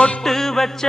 பொட்டு வச்ச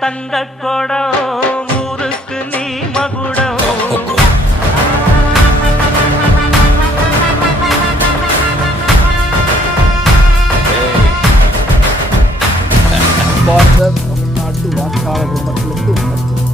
தங்க கொடம் ஊருக்கு நீ மகுடம். தமிழ்நாட்டு வாக்காளர் மக்களுக்கு வணக்கம்.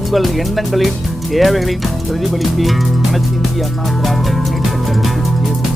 உங்கள் எண்ணங்களின் தேவைகளின் பிரதிபலிப்பே அனைத்து இந்திய அண்ணா திராவிட முன்னேற்ற கழகத்தின் தேர்வு.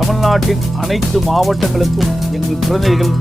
தமிழ்நாட்டின் அனைத்து மாவட்டங்களுக்கும் எங்கள் பிரதிநிதிகள்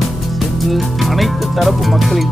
சென்று அனைத்து தரப்பு மக்களின்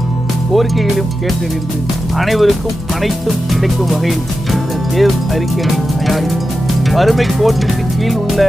கோரிக்கைகளையும் கேட்டறிந்து அனைவருக்கும் அனைத்தும் கிடைக்கும் வகையில் இந்த தேர்வு அறிக்கையை தயாரிக்கும். வறுமை கோட்டிற்கு கீழ் உள்ள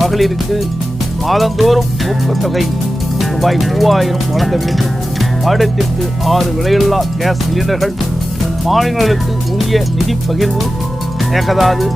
மகளிருக்கு மாதந்தோறும் ஊக்கத்தொகை ரூபாய் 3000 வழங்க வேண்டும். வருடத்திற்கு 6 விலையில்லா கேஸ் சிலிண்டர்கள், மாநிலங்களுக்கு உரிய நிதி பகிர்வு, மேகதாது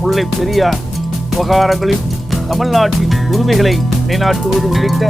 முல்லை பெரியார் விவகாரங்களில் தமிழ்நாட்டின் உரிமைகளை நிலைநாட்டுவது உள்ளிட்ட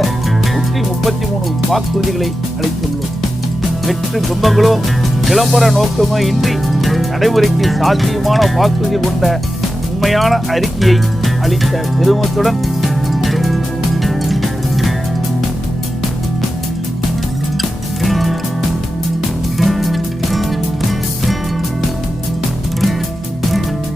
133 வாக்குறுதிகளை அளித்துள்ளோம். வெற்று பிம்பங்களோ விளம்பர நோக்கமோ இன்றி நடைமுறைக்கு சாத்தியமான வாக்குறுதி கொண்ட உண்மையான அறிக்கையை அளித்த பெருமத்துடன்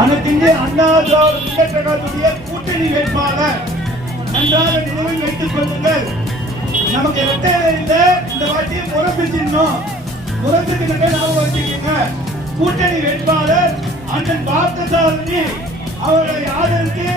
அனைத்து இந்திய அண்ணா திராவிட முன்னேற்ற கழகத்துடைய கூட்டணி வேட்பாளர் நன்றாக நினைவில் வைத்துக் கொள்ளுங்கள். நமக்கு ரெட்டையில இந்த வாட்டி முரசு சின்னம், முரசு சின்னத்தை ஞாபகம் வச்சுக்கீங்க. கூட்டணி வேட்பாளர் அண்ணன் பார்த்தசாரதி அவர்களை ஆதரித்து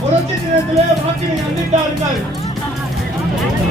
முரசு சின்னத்திலே வாக்கினை அளித்தார்கள்.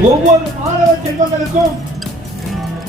ஒவ்வொரு மாணவ செல்வங்களுக்கும்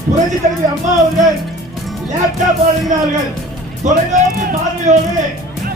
புரட்சி தலைவி அம்மா அவர்கள் லேப்டாப் வழங்கினார்கள். தொலைநோக்கு பார்வையோடு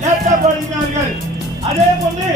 லேப்டாப் வழங்கினார்கள். அதே போன்று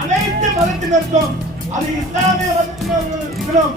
அனைத்து மதத்தினருக்கும், அது இஸ்லாமிய மதத்தினர்களும்,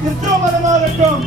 கிறிஸ்துவ மதமாகட்டும்,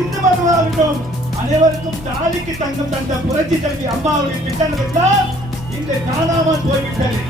இந்து மதமாகட்டும், அனைவருக்கும் தாலிக்கு தங்கம் தந்த புரட்சி தலைவி அம்மா அவர்களின் திட்டங்கள் எல்லாம் இன்று காணாமல் போய்விட்டது.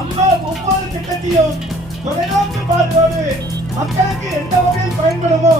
அம்மா ஒவ்வொரு திட்டத்தையும் தொலைநோக்கு பார்வையோடு மக்களுக்கு எந்த வகையில் பயன்படுமோ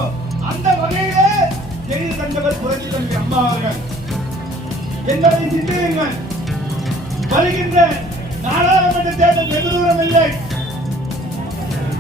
அந்த வகையிலே செய்து தந்தவர் புரட்சி தலைவி அம்மா அவர்கள் என்பதை சிந்தியுங்கள். வருகின்ற நாடாளுமன்ற தேர்தல் வெகு தூரம் இல்லை,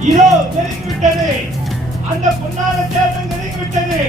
இதோ நெருங்கிவிட்டது. அந்த பொன்னான தேர்தல் நெருங்கிவிட்டது.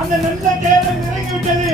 அந்த நல்ல தேர்தல் நெருங்கிவிட்டது.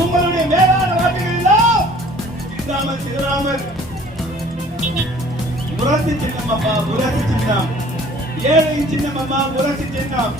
உங்களுடைய மேலான வாக்குகள் எல்லாம் சிந்தாமல் முரசு சின்னம் அம்மா, முரசு சின்னம், ஏழை சின்னம் அம்மா, முரசு சின்னம்.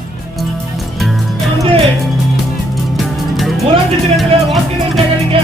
முரசு சின்னத்திலே வாக்குகள் சேகரிக்க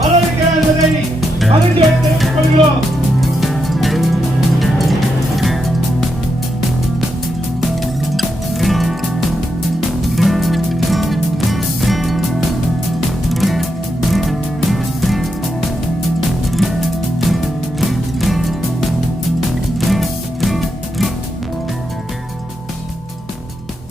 வரவிருக்கிறார் என்பதை மகிழ்ச்சியோடு தெரிவித்துக் கொள்கிறோம்.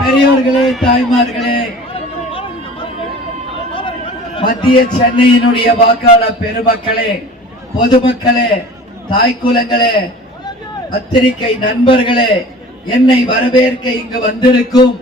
பெரியோர்களே, தாய்மார்களே, மத்திய சென்னையினுடைய வாக்காளர் பெருமக்களே, பொதுமக்களே, தாய்க்குலங்களே, பத்திரிகை நண்பர்களே, என்னை வரவேற்க இங்கு வந்திருக்கும்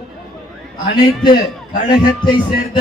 அனைத்து கழகத்தை சேர்ந்த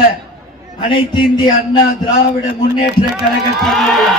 அனைத்து இந்திய அண்ணா திராவிட முன்னேற்ற கழகத்தினுடைய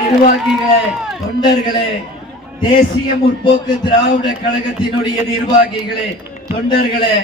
நிர்வாகிகளே, தொண்டர்களே, தேசிய முற்போக்கு திராவிட கழகத்தினுடைய நிர்வாகிகளே, தொண்டர்களே,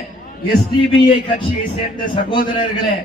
SDPI கட்சியை சேர்ந்த சகோதரர்களே,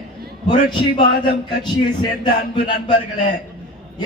புரட்சிவாதம் கட்சியை சேர்ந்த அன்பு நண்பர்களே,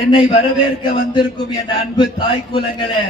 என்னை வரவேற்க வந்திருக்கும் என் அன்பு தாய்க்குலங்களே,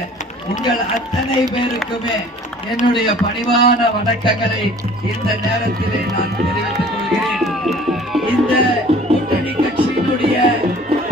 உங்கள் அத்தனை பேருக்குமே என்னுடைய பணிவான வணக்கங்களை இந்த நேரத்திலே நான் தெரிவித்துக் கொள்கிறேன். இந்த கூட்டணி கட்சியினுடைய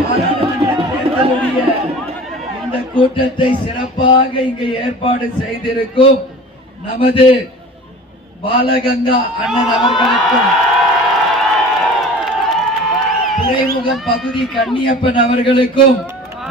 பாராளுமன்ற தேர்தலுடைய இந்த கூட்டத்தை சிறப்பாக இங்கு ஏற்பாடு செய்திருக்கும் நமது பாலகங்கா அண்ணன் அவர்களுக்கும், துறைமுகம் பகுதி கன்னியப்பன் அவர்களுக்கும்,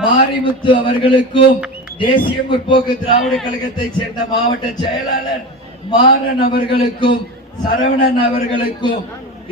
மாரிமுத்து அவர்களுக்கும், தேசிய முற்போக்கு திராவிட கழகத்தை சேர்ந்த மாவட்ட செயலாளர் மாறன் அவர்களுக்கும், சரவணன் அவர்களுக்கும்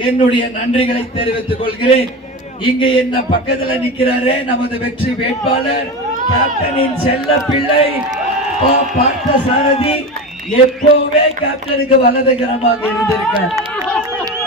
என்னுடைய நன்றிகளை தெரிவித்துக் கொள்கிறேன். இங்க என்ன பக்கத்துல நிக்கிறாரே நமது வெற்றி வேட்பாளர் கேப்டனின் செல்ல பிள்ளை பார்த்த சாரதி, எப்பவுமே கேப்டனுக்கு வலதுகரமாக இருந்திருக்கார்.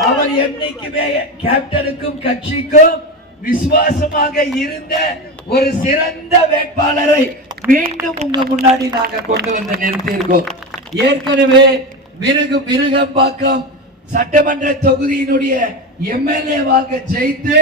அவர் என்னைக்குமே கேப்டனுக்கும் கட்சிக்கும் விசுவாசமாக இருந்த ஒரு சிறந்த வேட்பாளரை மீண்டும் உங்க முன்னாடி நாங்க கொண்டு வந்து நிறுத்தியிருக்கோம். ஏற்கனவே மிருகம்பாக்கம் சட்டமன்ற தொகுதியினுடைய எம்எல்ஏவாக ஜெயித்து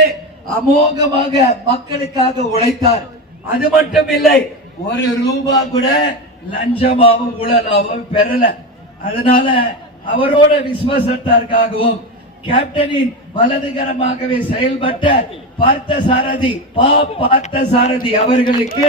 அமோகமாக மக்களுக்காக உழைத்தார். அது மட்டும் இல்லை, ஒரு ரூபா கூட லஞ்சமாவும் ஊழலாவும் பெறல. அதனால அவரோட விசுவாசத்தாருக்காகவும் கேப்டனின் வலதுகரமாகவே செயல்பட்ட பார்த்தசாரதி அவர்களுக்கு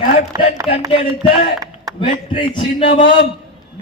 கேப்டன் கண்டெடுத்த வெற்றி சின்னமும்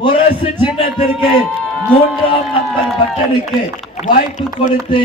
முரசு சின்னத்திற்கு 3ஆம் நம்பர் பட்டனுக்கு வாய்ப்பு கொடுத்து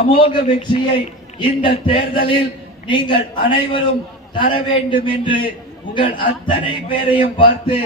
அமோக வெற்றியை இந்த தேர்தலில் நீங்கள் அனைவரும் தர வேண்டும் என்று உங்கள் அத்தனை பேரையும் பார்த்து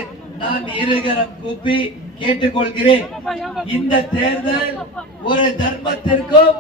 நான் இருகரம் கூப்பி கேட்டுக்கொள்கிறேன். இந்த தேர்தல் ஒரு தர்மத்திற்கும்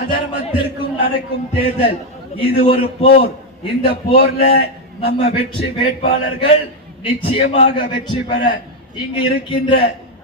அதர்மத்திற்கும் நடக்கும் தேர்தல். இது ஒரு போர். இந்த போர்ல நம்ம வெற்றி வேட்பாளர்கள் நிச்சயமாக வெற்றி பெற இங்கு இருக்கின்ற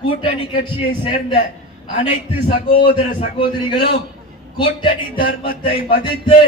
கூட்டணி கட்சியை சேர்ந்த அனைத்து சகோதர சகோதரிகளும் கூட்டணி தர்மத்தை மதித்து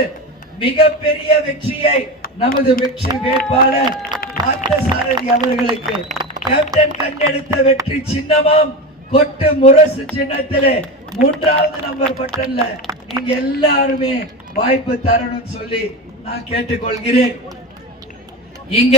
மிகப்பெரிய வெற்றியை நமது வெற்றி வேட்பாளர் பார்த்தசாரதி அவர்களுக்கு கேப்டன் கண்டெடுத்த வெற்றி சின்னமும் கொட்டு முரசு சின்னத்திலே 3ஆவது நம்பர் பட்டன்ல நீங்க எல்லாருமே வாய்ப்பு தரணும் சொல்லி நான் கேட்டுக்கொள்கிறேன். இங்க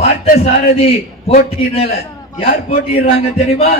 பார்த்தசாரதி போட்டியிடல. யார் போட்டியிடுறாங்க தெரியுமா?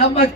நம்ம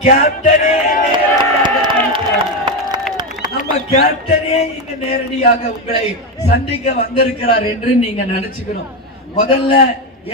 கேப்டனே இங்க நேரடியாக உங்களை சந்திக்க வந்திருக்கிறார் என்று நீங்க நினைச்சுக்கணும். முதல்ல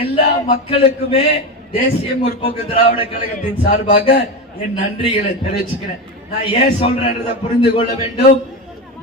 எல்லா மக்களுக்குமே தேசிய முற்போக்கு திராவிட கழகத்தின் சார்பாக என் நன்றிகளை தெரிவிச்சுக்கிறேன். நான் ஏன் சொல்றேன்றதை புரிந்து கொள்ள வேண்டும்.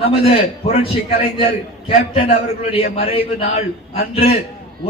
நமது புரட்சி கலைஞர் கேப்டன் அவர்களுடைய மறைவு நாள் அன்று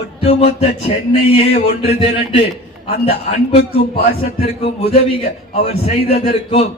ஒட்டுமொத்த சென்னையே ஒன்று திரண்டு அந்த அன்புக்கும் பாசத்திற்கும் உதவி அவர் செய்ததற்கும்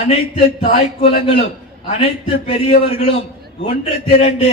அனைத்து தாய் குலங்களும் அனைத்து பெரியவர்களும் ஒன்று திரண்டு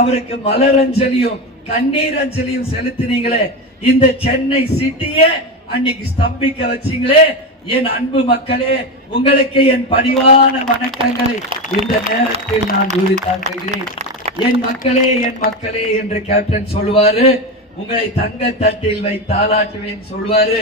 அவருக்கு மலரஞ்சலியும் கண்ணீர் அஞ்சலியும் செலுத்தினீங்களே. இந்த சென்னை சிட்டியை அன்னைக்கு ஸ்தம்பிக்க வச்சீங்களே. என் அன்பு மக்களே, உங்களுக்கு என் பணிவான வணக்கங்களை இந்த நேரத்தில் நான் உரித்தாக்குகிறேன். என் மக்களே என்று கேப்டன் சொல்லுவாரு. உங்களை தங்க தட்டில் வை தாளாட்டுவேன் சொல்வாரு.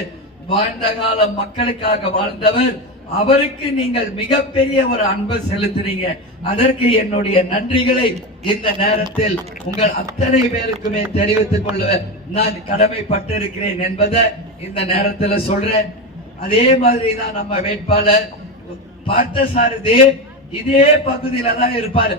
வாழ்ந்த காலம் மக்களுக்காக வாழ்ந்தவர். அவருக்கு நீங்கள் மிகப்பெரிய ஒரு அன்பு செலுத்துறீங்க. அதற்கு என்னுடைய நன்றிகளை இந்த நேரத்தில் உங்கள் அத்தனை பேருக்குமே தெரிவித்துக் கொள்ள நான் கடமைப்பட்டிருக்கிறேன் என்பதை இந்த நேரத்தில் சொல்றேன். அதே மாதிரி தான் நம்ம வேட்பாளர் பார்த்தசாரதி இதே பகுதியில தான் இருப்பாரு.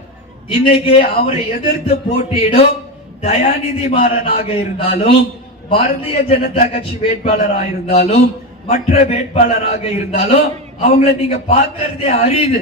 இன்னைக்கு அவரை எதிர்த்து போட்டியிடும் தயாநிதி மாறனாக இருந்தாலும் பாரதிய ஜனதா கட்சி வேட்பாளராக இருந்தாலும் மற்ற வேட்பாளராக இருந்தாலும் அவங்களை நீங்க பார்க்கறதே அரியுது,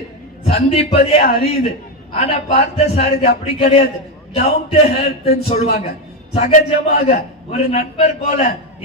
சந்திப்பதே அரியுது. ஆனா பார்த்தசாரதி அப்படி கிடையாது. டவுன் டு ஹெர்த் சொல்லுவாங்க. சகஜமாக ஒரு நண்பர் போல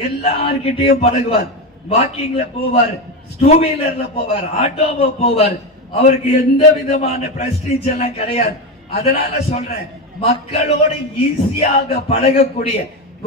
எல்லார்கிட்டையும் பழகுவார். வாக்கிங்ல போவார், டூ வீலர்ல போவார், ஆட்டோவோ போவார். அவருக்கு எந்த விதமான பிரஸ்டீஜ் எல்லாம் கிடையாது. அதனால சொல்றேன், மக்களோடு ஈஸியாக பழகக்கூடிய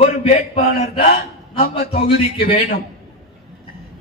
ஒரு வேட்பாளர் தான் நம்ம தொகுதிக்கு வேணும்.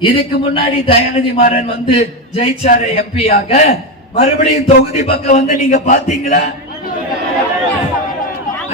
இதுக்கு முன்னாடி தயாநிதி மாறன் வந்து ஜெயிச்சாரு எம்பியாக. மறுபடியும் தொகுதி பக்கம் வந்து நீங்க பாத்தீங்களா?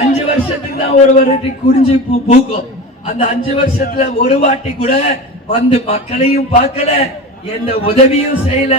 5 வருஷத்துக்கு தான் ஒரு வாட்டி குறிஞ்சி பூ பூக்கும். அந்த 5 வருஷத்துல ஒரு வாட்டி கூட வந்து மக்களையும் பார்க்கல, எந்த உதவியும் செய்யல.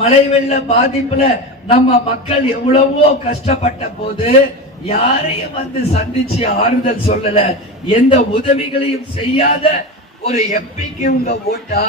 மழை வெள்ள பாதிப்புல நம்ம மக்கள் எவ்வளவோ கஷ்டப்பட்ட போது யாரையும் வந்து சந்திச்சு ஆறுதல் சொல்லல, எந்த உதவிகளையும் செய்யாத ஒரு எம்பிக்கு உங்க ஓட்டா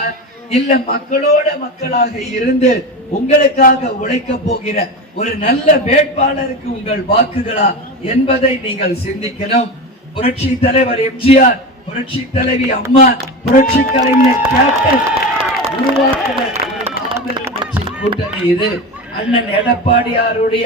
இல்ல மக்களோட மக்களாக இருந்து உங்களுக்காக உழைக்க போகிற ஒரு நல்ல வேட்பாளருக்கு உங்கள் வாக்குகளா என்பதை நீங்கள் சிந்திக்கணும். புரட்சி தலைவர் எம்ஜிஆர், புரட்சி தலைவி அம்மா, புரட்சி கலைஞர் கேப்டன் உருவாக்குற ஒரு மாபெரும் வெற்றி கூட்டணி இது. அண்ணன் எடப்பாடியாருடைய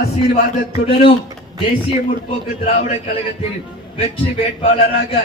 ஆசீர்வாதத்துடனும் தேசிய முற்போக்கு திராவிட கழகத்தின் வெற்றி வேட்பாளராக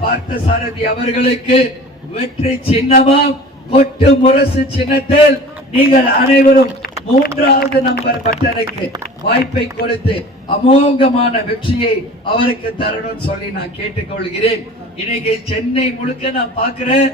பார்த்தசாரதி அவர்களுக்கு வெற்றி சின்னமும் கொட்டு முரசு சின்னத்தில் நீங்கள் அனைவரும் 3ஆவது நம்பர் பட்டனுக்கு வாய்ப்பை கொடுத்து அமோகமான வெற்றியை அவருக்கு தரணும் சொல்லி நான் கேட்டுக்கொள்கிறேன். இன்னைக்கு சென்னை முழுக்க நான் பார்க்கிறேன்,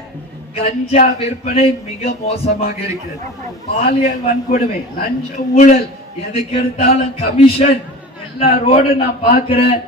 கஞ்சா விற்பனை மிக மோசமாக இருக்கிறது. பாலியல் வன்கொடுமை, லஞ்ச ஊழல், எதுக்கு எடுத்தாலும் கமிஷன், எல்லாரோடு நான் பார்க்கிறேன்.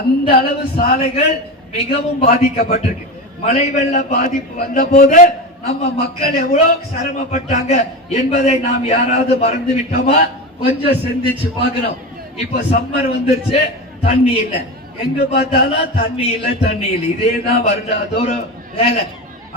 அந்த அளவு சாலைகள் மிகவும் பாதிக்கப்பட்டிருக்கு. மழை வெள்ள பாதிப்பு வந்த போது நம்ம மக்கள் எவ்வளவு சிரமப்பட்டாங்க என்பதை நாம் யாராவது மறந்து விட்டோமா? கொஞ்சம் சிந்திச்சு பார்க்கணும். இப்ப சம்மர் வந்துருச்சு, தண்ணி இல்ல, எங்க பார்த்தாலும் தண்ணி இல்ல தண்ணி இல்ல, இதேதான் வருடாதோறும் வேலை.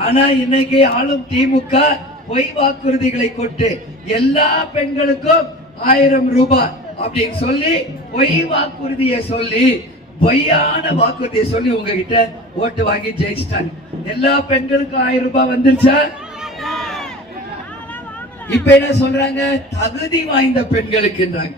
ஆனா இன்னைக்கு ஆளும் திமுக பொய் வாக்குறுதிகளை கொண்டு எல்லா பெண்களுக்கும் 1000 ரூபாய் அப்படின்னு சொல்லி பொய் வாக்குறுதியை சொல்லி பொய்யான வாக்குறுதியை சொல்லி உங்ககிட்ட ஓட்டு வாங்கி ஜெயிச்சிட்டாங்க. எல்லா பெண்களுக்கும் 1000 ரூபாய் வந்துருச்சா? இப்ப என்ன சொல்றாங்க? தகுதி வாய்ந்த பெண்களுக்குன்றாங்க.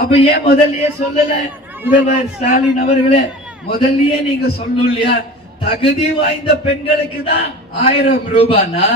அப்ப ஏன் முதல்லயே சொல்லல முதல்வர் ஸ்டாலின் அவர்களே? முதல்லயே நீங்க சொல்லணும் இல்லையா? தகுதி வாய்ந்த பெண்களுக்கு தான் 1000 ரூபாய்னா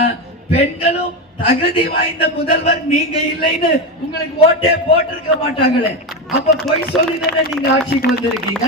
பெண்களும் தகுதி வாய்ந்த முதல்வர் நீங்க இல்லைன்னு உங்களுக்கு ஓட்டே போட்டிருக்க மாட்டாங்களே. அப்ப பொய் சொல்லி தானே நீங்க ஆட்சிக்கு வந்திருக்கீங்க.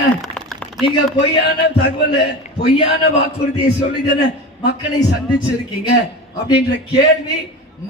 நீங்க பொய்யான தகவல் பொய்யான வாக்குறுதியை சொல்லி தானே மக்களை சந்திச்சிருக்கீங்க அப்படின்ற கேள்வி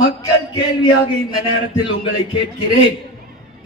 மக்கள் கேள்வியாக இந்த நேரத்தில் உங்களை கேட்கிறேன்.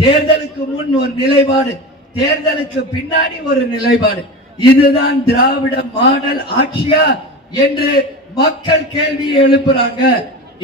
தேர்தலுக்கு முன் ஒரு நிலைப்பாடு, தேர்தலுக்கு பின்னாடி ஒரு நிலைப்பாடு. இதுதான் திராவிட மாடல் ஆட்சியா என்று மக்கள் கேள்வியை எழுப்புறாங்க.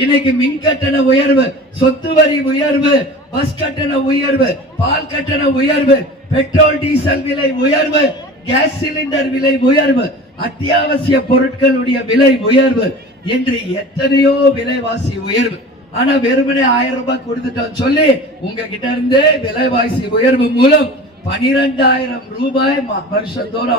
இன்னைக்கு மின் கட்டண உயர்வு, சொத்து வரி உயர்வு, பஸ் கட்டண உயர்வு, பால் கட்டண உயர்வு, பெட்ரோல் டீசல் விலை உயர்வு, கேஸ் சிலிண்டர் விலை உயர்வு, அத்தியாவசிய பொருட்களுடைய விலை உயர்வு என்று எத்தனையோ விலைவாசி உயர்வு. ஆனா வெறுமனே 1000 ரூபாய் கொடுத்துட்டோம் சொல்லி உங்ககிட்ட இருந்து விலைவாசி உயர்வு மூலம் 12000 ரூபாய் வருஷத்தோறும்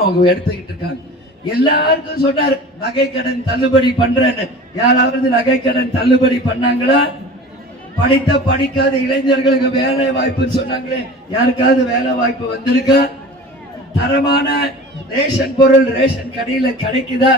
அவங்க எடுத்துக்கிட்டு இருக்காங்க. எல்லாருக்கும் சொன்னாரு நகை கடன் தள்ளுபடி பண்றேன்னு. யாராவது நகை கடன் தள்ளுபடி பண்ணாங்களா? படித்த படிக்காத இளைஞர்களுக்கு வேலை வாய்ப்பு சொன்னாங்களே, யாருக்காவது வேலை வாய்ப்பு வந்திருக்கா? தரமான ரேஷன் பொருள் ரேஷன் கடையில கிடைக்குதா?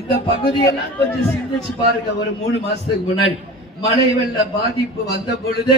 இந்த பகுதியெல்லாம் கொஞ்சம் சிந்திச்சு பாருங்க. ஒரு 3 மாசத்துக்கு முன்னாடி மழை வெள்ள பாதிப்பு வந்த பொழுது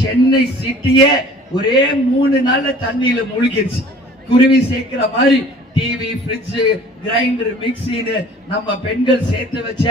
சென்னை சிட்டியே ஒரே 3 நாள்ல தண்ணியில மூழ்கிடுச்சு. குருவி சேர்க்கிற மாதிரி டிவி, ஃப்ரிட்ஜ், கிரைண்டர், மிக்சின்னு நம்ம பெண்கள் சேர்த்து வச்ச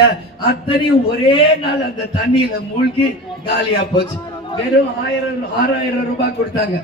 அத்தனையும் ஒரே நாள் அந்த தண்ணியில மூழ்கி காலியா போச்சு. வெறும் 6000 ரூபாய் கொடுத்தாங்க,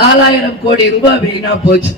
4000 கோடி ரூபாய் வீணா போச்சு.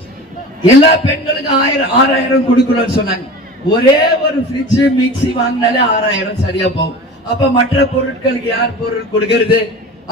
எல்லா பெண்களுக்கும் 6000 கொடுக்கணும்னு சொன்னாங்க. ஒரே ஒரு ஃப்ரிட்ஜ், மிக்சி வாங்கினாலே 6000 சரியா போகும். அப்ப மற்ற பொருட்களுக்கு யார் பொருள் கொடுக்கிறது?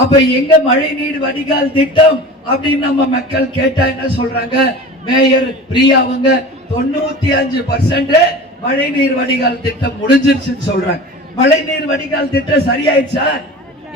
அப்ப எங்க மழை நீர் வடிகால் திட்டம் அப்படின்னு நம்ம மக்கள் கேட்டா என்ன சொல்றாங்க? மேயர் பிரியா அவங்க 95% மழை நீர் வடிகால் திட்டம் முடிஞ்சிருச்சுன்னு சொல்றாங்க. மழை நீர் வடிகால் திட்டம் சரியாயிடுச்சா?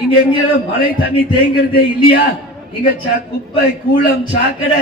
இங்க எங்கேயும் மழை தண்ணி தேங்குறதே இல்லையா? இங்க குப்பை, கூளம், சாக்கடை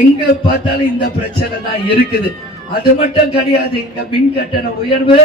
எங்க பார்த்தாலும் இந்த பிரச்சனை தான் இருக்குது. அது மட்டும் கிடையாது, இங்க மின் கட்டண உயர்வு,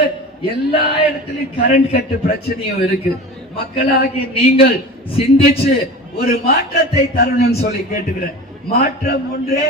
எல்லா இடத்துலயும் கரண்ட் கட்டு பிரச்சனையும் இருக்கு. மக்களாகிய நீங்கள் சிந்திச்சு ஒரு மாற்றத்தை தரணும்னு சொல்லி கேட்டுக்கிறேன். மாற்றம் ஒன்றே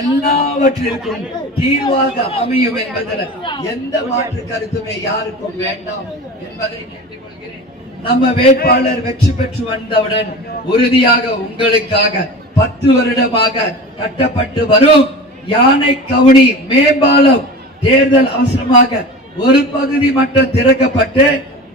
எல்லாவற்றிற்கும் தீர்வாக அமையும் என்பதில் எந்த மாற்று கருத்துமே யாருக்கும் வேண்டாம் என்பதை கேட்டுக்கொள்கிறேன். நம்ம வேட்பாளர் வெற்றி பெற்று வந்தவுடன் உறுதியாக உங்களுக்காக 10 வருடமாக கட்டப்பட்டு வரும் யானை கவுனி மேம்பாலம் தேர்தல் அவசரமாக ஒரு பகுதி மட்டும் திறக்கப்பட்டு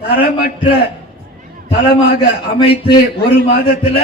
தரமற்ற தளமாக அமைத்து 1 மாதத்துல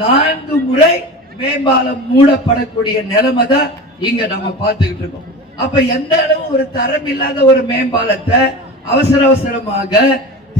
4 முறை மேம்பாலம் மூடப்படக்கூடிய நிலைமை தான் இங்க நம்ம பார்த்துக்கிட்டு இருக்கோம். அப்ப எந்த அளவு ஒரு தரம் இல்லாத ஒரு மேம்பாலத்தை அவசரமாக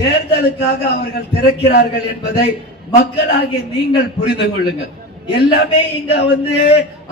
தேர்தலுக்காக அவர்கள் திறக்கிறார்கள் என்பதை மக்களாகிய நீங்கள் புரிந்து கொள்ளுங்கள். எல்லாமே இங்க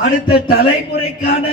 அடுத்த தலைமுறைக்கான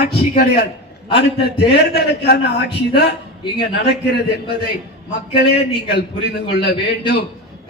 ஆட்சி கிடையாது, அடுத்த தேர்தலுக்கான ஆட்சி தான் இங்க நடக்கிறது என்பதை மக்களே நீங்கள் புரிந்து கொள்ள வேண்டும்.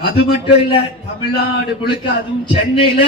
அது மட்டும் இல்ல, தமிழ்நாடு முழுக்க அதுவும் சென்னையில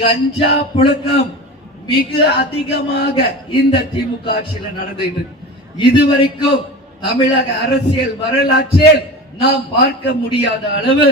கஞ்சா புழக்கம் மிக அதிகமாக இந்த திமுக ஆட்சியில நடந்துட்டு இதுவரைக்கும் தமிழக அரசியல் வரலாற்றில் நாம் பார்க்க முடியாத அளவு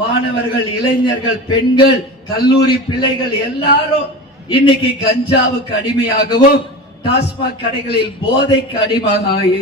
மாணவர்கள், இளைஞர்கள், பெண்கள், கல்லூரி பிள்ளைகள் எல்லாரும் இன்னைக்கு கஞ்சாவுக்கு அடிமையாகவும் டாஸ்மாக் கடைகளில் போதைக்கு அடிமையாக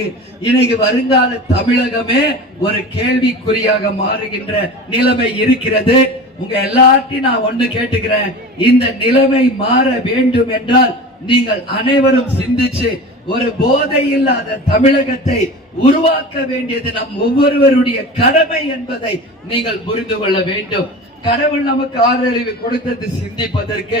இன்னைக்கு வருங்கால தமிழகமே ஒரு கேள்விக்குறியாக மாறுகின்ற நிலைமை இருக்கிறது. உங்க எல்லார்ட்டையும் நான் ஒண்ணு கேட்டுக்கிறேன், இந்த நிலைமை மாற வேண்டும் என்றால் நீங்கள் அனைவரும் சிந்திச்சு ஒரு போதை இல்லாத தமிழகத்தை உருவாக்க வேண்டியது நம் ஒவ்வொருவருடைய கடமை என்பதை நீங்கள் புரிந்து கொள்ள வேண்டும். கடவுள் நமக்கு ஆறறிவு கொடுத்தது சிந்திப்பதற்கு.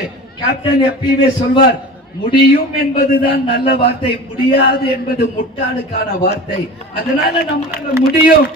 கேப்டன் எப்பயுமே சொல்வார், முடியும் என்பதுதான் நல்ல வார்த்தை, முடியாது என்பது முட்டாளுக்கான வார்த்தை. அதனால நம்மளால முடியும்.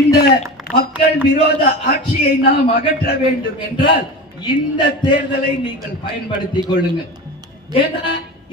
இந்த மக்கள் விரோத ஆட்சியை நாம் அகற்ற வேண்டும் என்றால் இந்த தேர்தலை நீங்கள் பயன்படுத்திக் கொள்ளுங்கள். ஏன்னா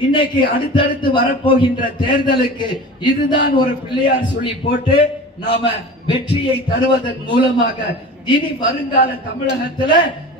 இன்னைக்கு அடுத்தடுத்து வரப்போகின்ற தேர்தலுக்கு இதுதான் ஒரு பிள்ளையார் சொல்லி போட்டு நாம வெற்றியை தருவதன் மூலமாக இனி வருங்கால தமிழகத்துல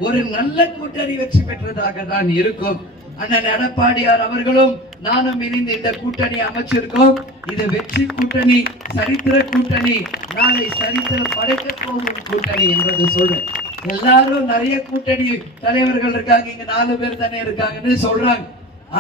ஒரு நல்ல கூட்டணி வெற்றி பெற்றதாக தான் இருக்கும். அண்ணன் எடப்பாடியார் அவர்களும் நானும் இணைந்து இந்த கூட்டணி அமைச்சிருக்கோம். இது வெற்றி கூட்டணி, சரித்திர கூட்டணி, நாளை சரித்திரம் படைக்க போகும் கூட்டணி என்பது சொல்றேன். எல்லாரும் நிறைய கூட்டணி தலைவர்கள் இருக்காங்க, இங்க 4 பேர் தானே இருக்காங்கன்னு சொல்றாங்க.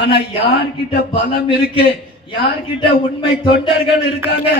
ஆனா யார்கிட்ட பலம் இருக்கு, யார்கிட்ட உண்மை தொண்டர்கள் இருக்காங்க,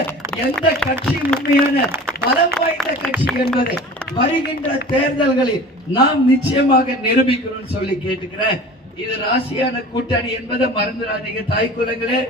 எந்த கட்சி உண்மையான பலம் வாய்ந்த கட்சி என்பதை வருகின்ற தேர்தல்களில் நாம் நிச்சயமாக நிரூபிக்கணும்னு சொல்லி கேட்டுக்கிறேன். இது ராசியான கூட்டணி என்பதை மறந்துடாதீங்க தாய் குலங்களே.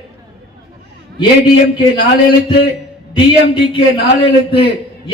ஏடிஎம்கே 4 எழுத்து, டிஎம்டிகே 4 எழுத்து,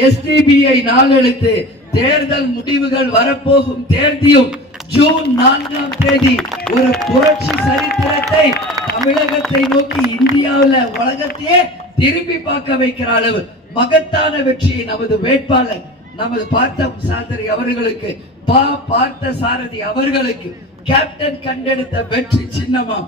எஸ்டிபிஐ 4 எழுத்து. தேர்தல் முடிவுகள் வரப்போகும் தேதியும் ஜூன் 4ஆம் தேதி ஒரு புரட்சி சரித்திரத்தை தமிழகத்தை நோக்கி இந்தியாவில் உலகத்தையே திரும்பி பார்க்க வைக்கிற அளவு மகத்தான வெற்றியை நமது வேட்பாளர் நமது பார்த்த சாரதி அவர்களுக்கு பார்த்த சாரதி அவர்களுக்கு கேப்டன் கண்டெடுத்த வெற்றி சின்னமா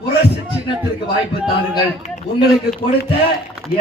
முரசு சின்னத்திற்கு வாய்ப்பு தாருங்கள். உங்களுக்கு கொடுத்த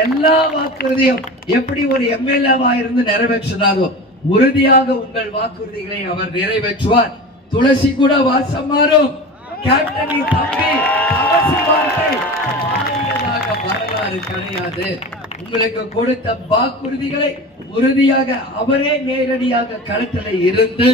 எல்லா வாக்குறுதியும் எப்படி ஒரு எம்எல்ஏவா இருந்து நிறைவேற்றினாலும் உறுதியாக உங்கள் வாக்குறுதிகளை அவர் நிறைவேற்றுவார். துளசி கூட வாசம் மாறும். கேப்டனின் தம்பி துளசி வார்த்தை வரலாறு கிடையாது. உங்களுக்கு கொடுத்த வாக்குறுதிகளை உறுதியாக அவரே நேரடியாக களத்தில் இருந்து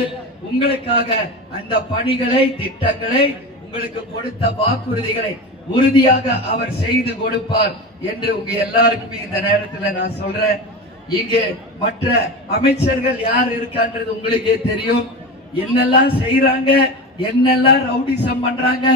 உங்களுக்காக அந்த பணிகளை, திட்டங்களை, உங்களுக்கு கொடுத்த வாக்குறுதிகளை உறுதியாக அவர் செய்து கொடுப்பார் என்று உங்க எல்லாருக்குமே இந்த நேரத்தில் நான் சொல்றேன். இங்கே மற்ற அமைச்சர்கள் யார் இருக்கான்றது உங்களுக்கே தெரியும். என்னெல்லாம் செய்யறாங்க, என்னெல்லாம் ரவுடிசம் பண்றாங்க,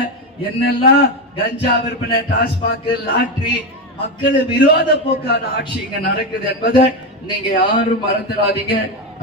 என்னெல்லாம் கஞ்சா விற்பனை, டாஸ்மாக், லாட்டரி, மக்கள் விரோத போக்கான ஆட்சி இங்க நடக்குது என்பதை நீங்க யாரும் மறந்துடாதீங்க.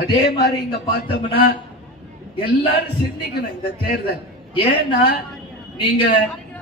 அதே மாதிரி இங்க பார்த்தோம்னா எல்லாரும் சிந்திக்கணும் இந்த தேர்தல். ஏன்னா நீங்க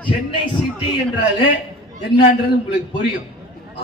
சென்னை சிட்டி என்றாலே என்னன்றது உங்களுக்கு புரியும்.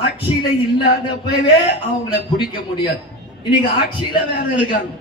ஆட்சியில இல்லாதப்பவே அவங்கள பிடிக்க முடியாது. இன்னைக்கு ஆட்சியில வேற இருக்காங்க.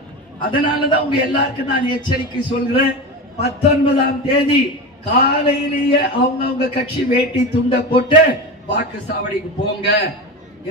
அதனாலதான் உங்க எல்லாருக்கும் நான் எச்சரிக்கை சொல்கிறேன். 19ஆம் தேதி காலையிலேயே அவங்க கட்சி வேட்டி துண்டை போட்டு வாக்கு சாவடிக்கு போங்க.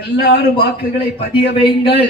எல்லாரும் வாக்குகளை பதிய வையுங்கள்.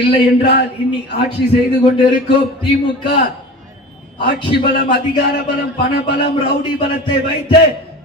இல்லை என்றால் இன்னி ஆட்சி செய்து கொண்டிருக்கும் திமுக ஆட்சி பலம், அதிகார பலம், பண பலம், ரவுடி பலத்தை வைத்து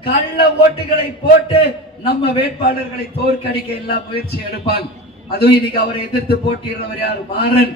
கள்ள ஓட்டுகளை போட்டு நம்ம வேட்பாளர்களை தோற்கடிக்க எல்லா முயற்சி எடுப்பாங்க. அதுவும் இன்னைக்கு அவரை எதிர்த்து போட்டியிடுறவர் யாரு? மாறன்.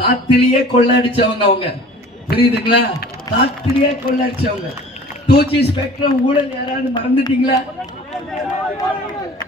காத்திலேயே கொள்ளடிச்சவங்க அவங்க, புரியுதுங்களா? காத்திலேயே கொள்ளடிச்சவங்க. 2G ஸ்பெக்ட்ரம் ஊழல் யாராவது மறந்துட்டீங்களா?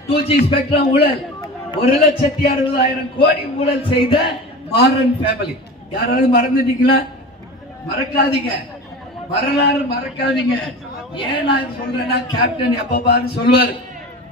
2G ஸ்பெக்ட்ரம் ஊழல் 1,60,60,000 கோடி ஊழல் செய்த மாறன் ஃபேமிலி யாராவது மறந்துட்டீங்களா? மறக்காதீங்க, வரலாறு மறக்காதீங்க. ஏன் நான் சொல்றேன்னா, கேப்டன் எப்ப பாரு சொல்வார்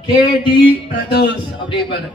கேடி பிரதர்ஸ் அப்படிம்பாரு.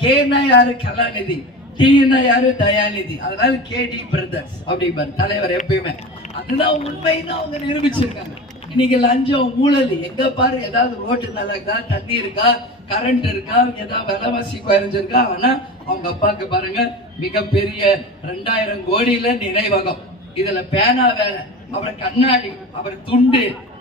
கேனா யாரு? கலாநிதி. டீனா யாரு? தயாநிதி. அதனால கேடி பிரதர்ஸ் அப்படிம்பாரு தலைவர் எப்பயுமே. அதுதான் உண்மைன்னு அவங்க நிரூபிச்சிருக்காங்க. இன்னைக்கு லஞ்சம், ஊழல் எங்க பாரு. ஏதாவது ரோட்டு நல்லா இருக்கா, தண்ணி இருக்கா, கரண்ட் இருக்கா, ஏதாவது விலைவாசி குறைஞ்சிருக்கா? ஆனா அவங்க அப்பாவுக்கு பாருங்க மிகப்பெரிய 2000 கோடியில நினைவகம். இதுல பேனா வேலை, அப்புறம் கண்ணாடி, அப்புறம் துண்டு,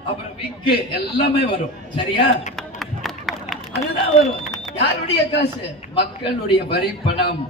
அப்புறம் விக்கு எல்லாமே வரும். சரியா? அதுதான் வரும். யாருடைய காசு? மக்களுடைய வரி பணம்.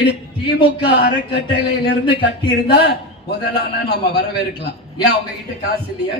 இது திமுக அறக்கட்டளையிலிருந்து கட்டி இருந்தா முதலான நம்ம வரவேற்கலாம். ஏன் அவங்க கிட்ட காசு இல்லையா?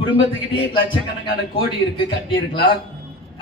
குடும்பத்துக்கிட்டே லட்சக்கணக்கான கோடி இருக்கு, கட்டி இருக்கலாம்.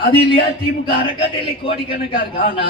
அது இல்லையா? திமுக அறக்கட்டளை கோடிக்கணக்கா இருக்கு. ஆனா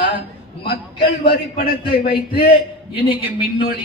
மக்கள் வரி பணத்தை வைத்து இன்னைக்கு மின்னொலி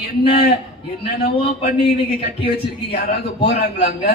என்னென்னவோ பண்ணி இன்னைக்கு கட்டி வச்சிருக்கீங்க. யாராவது போறாங்களாங்க?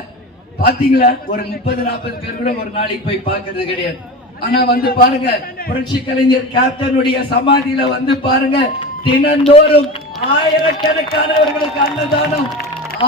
பாத்தீங்களா? ஒரு 30-40 பேர் கூட ஒரு நாளைக்கு போய் பாக்குறது கிடையாது. ஆனா வந்து பாருங்க, புரட்சி கலைஞர் கேப்டனுடைய சமாதியில வந்து பாருங்க, தினந்தோறும் ஆயிரக்கணக்கானவர்களுக்கு அன்னதானம்,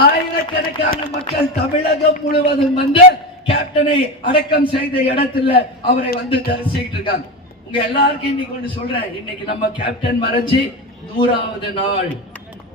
ஆயிரக்கணக்கான மக்கள் தமிழகம் முழுவதும் வந்து கேப்டனை அடக்கம் செய்த இடத்துல அவரை வந்து தரிசிக்கிட்டு இருக்காங்க. உங்க எல்லாருக்கும் இன்னைக்கு ஒன்று சொல்றேன். இன்னைக்கு நம்ம கேப்டன் மறைஞ்சி 100வது நாள்.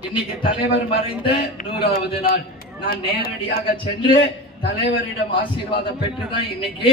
இன்னைக்கு தலைவர் மறைந்த 100வது நாள். நான் நேரடியாக சென்று தலைவரிடம் ஆசீர்வாதம் பெற்றுதான் இன்னைக்கு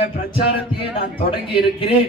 என் பிரச்சாரத்தையே நான் தொடங்கி இருக்கிறேன்.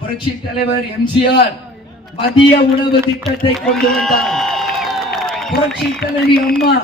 புரட்சி தலைவர் எம்ஜிஆர் மதிய உணவு திட்டத்தை கொண்டு வந்தார். புரட்சி தலைவி அம்மா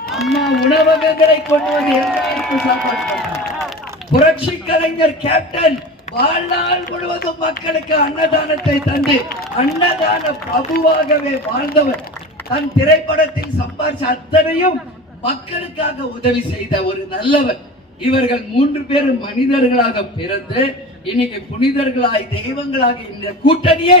உணவகங்களை கொண்டு வந்து எல்லாருக்கும் சாப்பாடு போட்டார். புரட்சி கலைஞர் கேப்டன் வாழ்நாள் முழுவதும் மக்களுக்கு அன்னதானத்தை தந்து அன்னதான பிரபுவாகவே வாழ்ந்தவர். தன் திரைப்படத்தில் சம்பாதிச்ச அத்தனையும் மக்களுக்காக உதவி செய்த ஒரு நல்லவர். இவர்கள் 3 பேரும் மனிதர்களாக பிறந்து இன்னைக்கு புனிதர்களாய் தெய்வங்களாக இந்த கூட்டணியை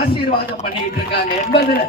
ஆசீர்வாதம் பண்ணிட்டு இருக்காங்க என்பதுல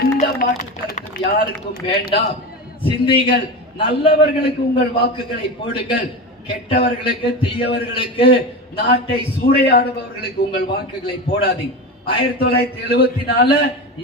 எந்த மாற்று கருத்தும் யாருக்கும் வேண்டாம். சிந்திகள், நல்லவர்களுக்கு உங்கள் வாக்குகளை போடுங்கள், கெட்டவர்களுக்கு தீயவர்களுக்கு நாட்டை சூறையாடுபவர்களுக்கு உங்கள் வாக்குகளை போடாதீங்க. 1974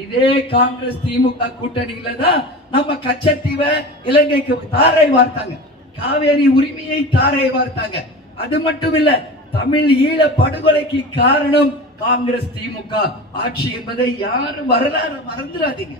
இதே காங்கிரஸ் திமுக கூட்டணியில தான் நம்ம கச்சத்தீவை இலங்கைக்கு தாரை வார்த்தாங்க, காவேரி உரிமையை தாரை வார்த்தாங்க. அது மட்டும் இல்ல, தமிழ் ஈழ படுகொலைக்கு காரணம் காங்கிரஸ் திமுக ஆட்சி என்பதை யாரும் வரலாறு மறந்துடாதீங்க.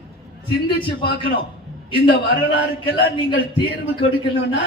சிந்திச்சு பார்க்கணும். இந்த வரலாறுக்கெல்லாம் நீங்கள் தீர்வு கொடுக்கணும்னா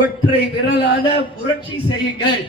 ஒற்றை விரலால புரட்சி செய்யுங்கள்.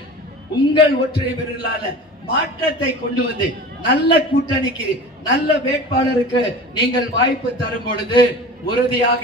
உங்கள் ஒற்றை விரலால மாற்றத்தை கொண்டு வந்து நல்ல கூட்டணிக்கு நல்ல வேட்பாளருக்கு நீங்கள் வாய்ப்பு தரும் பொழுது உறுதியாக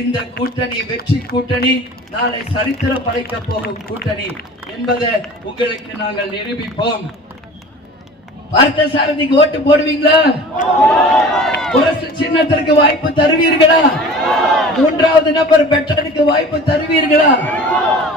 இந்த கூட்டணி வெற்றி கூட்டணி, நாளை சரித்திரம் படைக்க போகும் கூட்டணி என்பதை உங்களுக்கு நாங்கள் நிரூபிப்போம். பார்த்தசாரதிக்கு ஓட்டு போடுவீங்களா? முரசு சின்னத்திற்கு வாய்ப்பு தருவீர்களா? 3வது நம்பர் பெற்றனுக்கு வாய்ப்பு தருவீர்களா?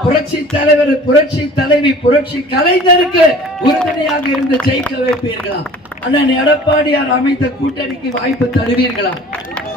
புரட்சி தலைவர், புரட்சி தலைவி, புரட்சி கலைஞருக்கு உறுதுணையாக இருந்து ஜெயிக்க வைப்பீர்களா? அண்ணன் எடப்பாடியார் அமைத்த கூட்டணிக்கு வாய்ப்பு தருவீர்களா?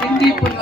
சிந்திப்புங்க.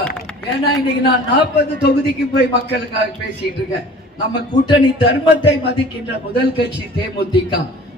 ஏன்னா இன்னைக்கு நான் 40 தொகுதிக்கு போய் மக்களுக்காக பேசிட்டு இருக்கேன். நம்ம கூட்டணி தர்மத்தை மதிக்கின்ற முதல் கட்சி தேமுதிக.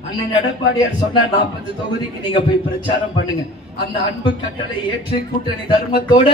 அண்ணன் எடப்பாடியார் சொன்னா 40 தொகுதிக்கு நீங்க போய் பிரச்சாரம் பண்ணுங்க. அந்த அன்பு கட்டளை ஏற்று கூட்டணி தர்மத்தோட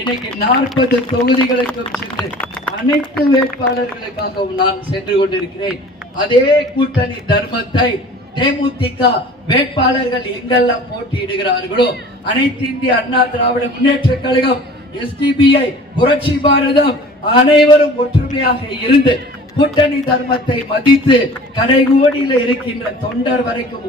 இன்னைக்கு 40 தொகுதிகளுக்கும் சென்று அனைத்து வேட்பாளர்களுக்காகவும் நான் சென்று கொண்டிருக்கிறேன். அதே கூட்டணி தர்மத்தை தேமுதிக வேட்பாளர்கள் எங்கெல்லாம் போட்டியிடுகிறார்களோ, அனைத்து இந்திய அண்ணா திராவிட முன்னேற்ற கழகம், SDPI, புரட்சி பாரதம் அனைவரும் ஒற்றுமையாக இருந்து கூட்டணி தர்மத்தை மதித்து கடைகோடியில இருக்கின்ற தொண்டர் வரைக்கும்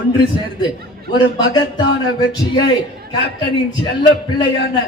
ஒன்று சேர்ந்து ஒரு மகத்தான வெற்றியை கேப்டனின் செல்ல பிள்ளையான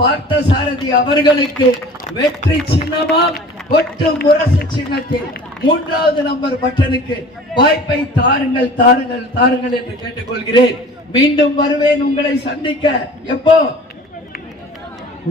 பார்த்தசாரதி அவர்களுக்கு வெற்றி சின்னமாம் கொட்டு முரசு சின்னத்தில் 3வது நம்பர் பட்டனுக்கு வாய்ப்பை தாருங்கள் தாருங்கள் தாருங்கள் என்று கேட்டுக்கொள்கிறேன். மீண்டும் வருவேன் உங்களை சந்திக்க. எப்போ?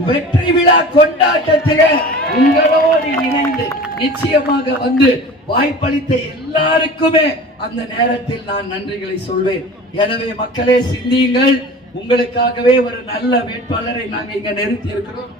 வெற்றி விழா கொண்டாட்டத்திலே உங்களோடு இணைந்து நிச்சயமாக வந்து வாய்ப்பளித்த எல்லாருக்குமே அந்த நேரத்தில் நான் நன்றிகளை சொல்வேன். எனவே மக்களே சிந்தியுங்கள். உங்களுக்காகவே ஒரு நல்ல வேட்பாளரை நாங்க இங்க நிறுத்தி இருக்கிறோம்.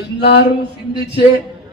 எல்லாரும் சிந்திச்சு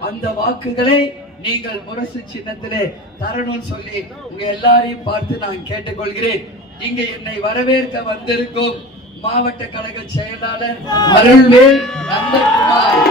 அந்த வாக்குகளை நீங்கள் முரசு சின்னத்திலே தரணும்னு சொல்லி உங்க எல்லாரையும் பார்த்து நான் கேட்டுக்கொள்கிறேன். இங்க என்னை வரவேற்க வந்திருக்கும் மாவட்ட கழக செயலாளர் அருள்வேல் நந்தகுமார்,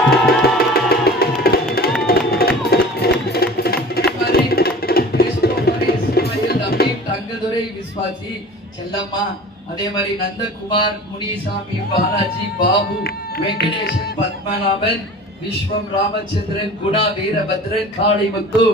தங்கதுரை விஸ்வாசி செல்லம்மா, அதே மாதிரி நந்தகுமார், முனிசாமி, பாலாஜி, பாபு, வெங்கடேசன், பத்மநாபன், விஸ்வம், ராமச்சந்திரன், குணா, வீரபத்ரன், காளிமுத்து,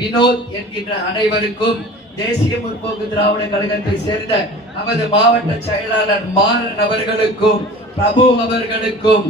வினோத் என்கின்ற அனைவருக்கும் தேசிய முற்போக்கு திராவிட கழகத்தை சேர்ந்த நமது மாவட்ட செயலாளர் மாறன் அவர்களுக்கும், பிரபு அவர்களுக்கும்,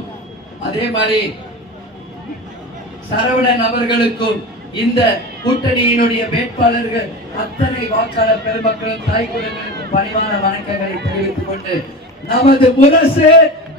அதே மாதிரி சரவணன் அவர்களுக்கும், இந்த கூட்டணியினுடைய வேட்பாளர்கள் அத்தனை வாக்காளர் பெருமக்களும் தாய் குழந்தைகளுக்கும் பணிவான வணக்கங்களை தெரிவித்துக் கொண்டு நமது முரசு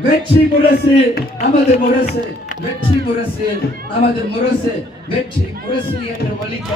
வெற்றி முரசு, நமது முரசு வெற்றி முரசு, நமது முரசு வெற்றி முரசு என்று ஒலிக்க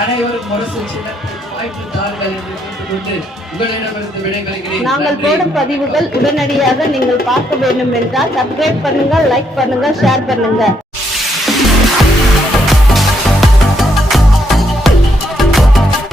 அனைவரும் முரசு சின்னத்தை வாய்ப்பு தாருங்கள் என்று கேட்டுக்கொண்டு உங்களிடமிருந்து விடைபெறுகிறேன். நாங்கள் போடும் பதிவுகள் உடனடியாக நீங்கள் பார்க்க வேண்டும் என்றால் சப்ஸ்கிரைப் பண்ணுங்க, லைக் பண்ணுங்க, ஷேர் பண்ணுங்க.